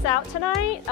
us out tonight.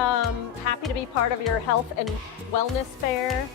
Happy to be part of your health and wellness fair.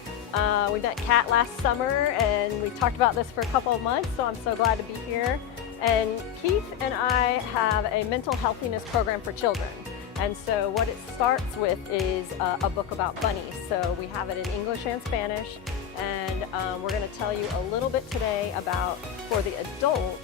We met Kat last summer and we talked about this for a couple of months, so I'm so glad to be here. And Keith and I have a mental healthiness program for children. And so what it starts with is a book about bunnies. So we have it in English and Spanish, and we're going to tell you a little bit today about, for the adults,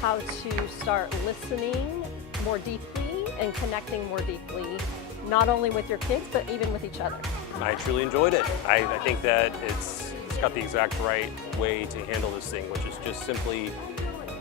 how to start listening more deeply and connecting more deeply, not only with your kids, but even with each other. I truly enjoyed it. I think that it's got the exact right way to handle this thing, which is just simply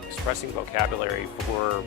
expressing vocabulary for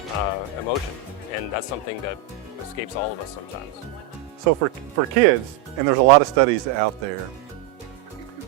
emotion. And that's something that escapes all of us sometimes. So for kids, and there's a lot of studies out there,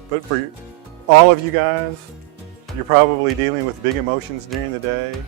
but for all of you guys, you're probably dealing with big emotions during the day.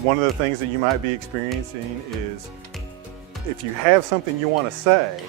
One of the things that you might be experiencing is if you have something you want to say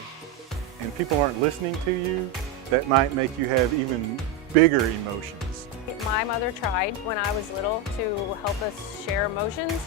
and people aren't listening to you, that might make you have even bigger emotions. My mother tried when I was little to help us share emotions,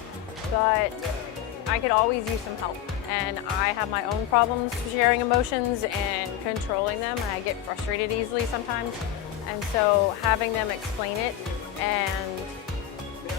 but I could always use some help. And I have my own problems sharing emotions and controlling them. I get frustrated easily sometimes. And so having them explain it and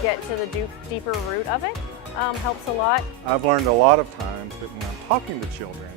get to the deeper root of it helps a lot. I've learned a lot of times that when I'm talking to children,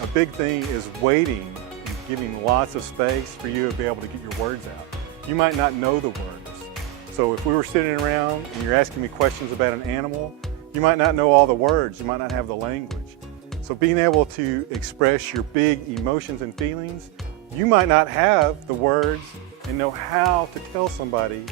a big thing is waiting and giving lots of space for you to be able to get your words out. You might not know the words. So if we were sitting around and you're asking me questions about an animal, you might not know all the words, you might not have the language. So being able to express your big emotions and feelings, you might not have the words and know how to tell somebody,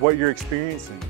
what you're experiencing.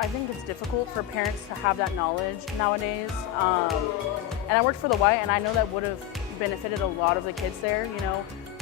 I think it's difficult for parents to have that knowledge nowadays. And I worked for the Wright, and I know that would have benefited a lot of the kids there,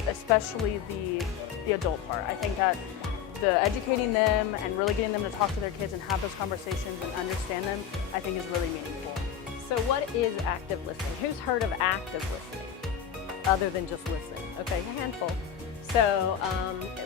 especially the adult part. I think that the educating them and really getting them to talk to their kids and have those conversations and understand them, I think is really meaningful. So what is active listening? Who's heard of active listening other than just listening? Okay, a handful. So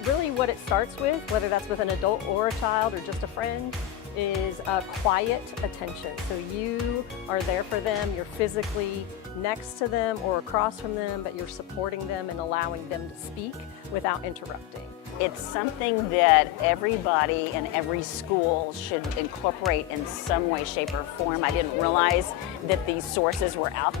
really what it starts with, whether that's with an adult or a child or just a friend, is quiet attention. So you are there for them, you're physically next to them or across from them, but you're supporting them and allowing them to speak without interrupting. It's something that everybody in every school should incorporate in some way, shape, or form. I didn't realize that these sources were out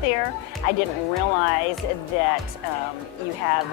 there. I didn't realize that you have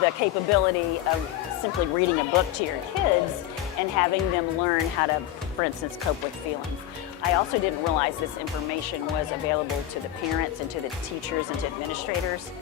the capability of simply reading a book to your kids and having them learn how to, for instance, cope with feelings. I also didn't realize this information was available to the parents and to the teachers and to administrators.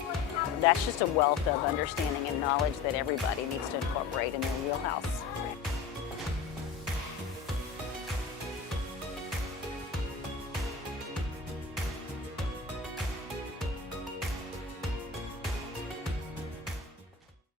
That's just a wealth of understanding and knowledge that everybody needs to incorporate in their wheelhouse.